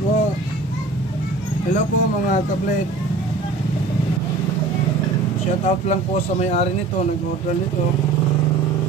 So, hello po mga ka-blade. Shout out lang po sa may-ari nito, nag-order nito.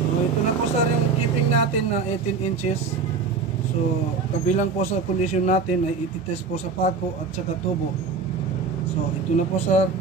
So, ito na po sir yung keeping natin na 18 inches. So, kabilang po sa condition natin ay ititest po sa pako at saka tubo. So, ito na po sir.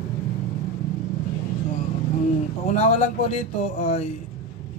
So, ang paunawa lang po dito ay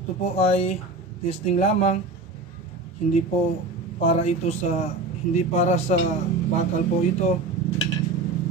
ito po ay testing lamang. Hindi po para ito sa hindi para sa bakal po ito.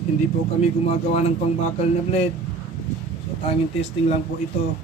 Hindi po kami gumagawa ng pangbakal na blade. So tanging testing lang po ito.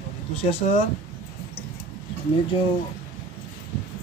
So ito siya sir. So, medyo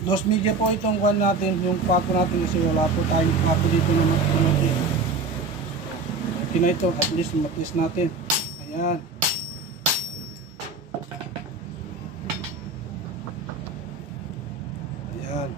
dos media po itong kuhan natin, yung pako natin kasi wala po tayong pako dito na matindi. Okay na ito, at least matest natin. Ayan. Ayan.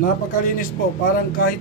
Napakalinis po, parang kahit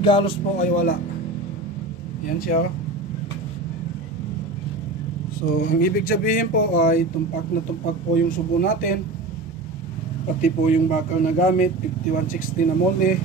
galos po ay wala. Yan siya. So ang ibig sabihin po ay tumpak na tumpak po yung subo natin, pati po yung bakal na gamit 5160 na molde.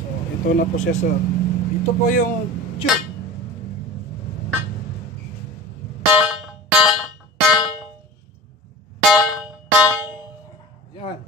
So ito na po siya sir. Ito po yung tube. Yan.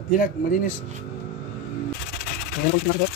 Matilag, malinis. So, yan po yung nakikot.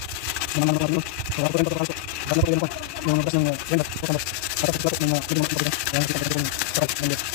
Mga mga mga so, ako rin pagkakal po. Ganda po yan po. Yung nabas ng ganda. So, kamas. Patapos ko po ng mga pwede mga kapatid. Yan, kita po yung sarap. Ganda. So,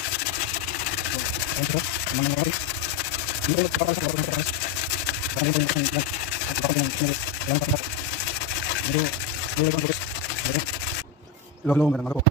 ayan po. Mga mga kapatid. Hindi ko nagpapakal sa kapatid ng kapatid. Parang hindi po yung yan. At kapatid ng pinalis. Yan ang kapatid. Medyo, yung lang po. Ilaw-ilaw, magandang po.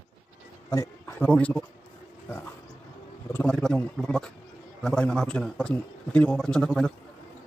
Tani, wala po, bilis na po. Tapos na po natin plat yung lubak-lubak. Alam pa tayo na mahapos dyan na parang magkili o parang sandal o grinder.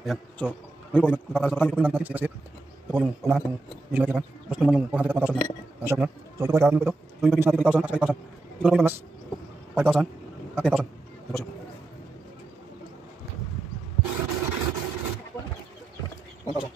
Ayan, so ngayon po ay magpapakalas na kami po natin sa kasi ito po yung paunahan yung medyo natin. Tapos ito naman yung 400 at 1,000 na sharpener. So ito po ay kakainin po ito. Ito yung pagkins natin 3,000 at 8,000. Ito naman po yung mas 5,000 at 10,000. Ito po siya. 1,000.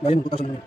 Ngayon, 2,000 naman.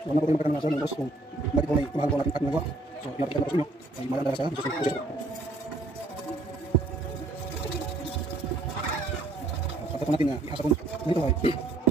So, ano po yung pagkakas nasa ng boss kung bakit po may kumahal po natin at nagawa. So, pinapagkakas po nyo ay maganda sa proseso. Pagkat po natin na ihasa po dito ay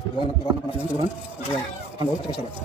gawa na po natin ng tuluhan. Ito ay handol at saka sabat. So,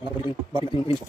ano po dito yung bakit natin yung pins po.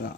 Yeah.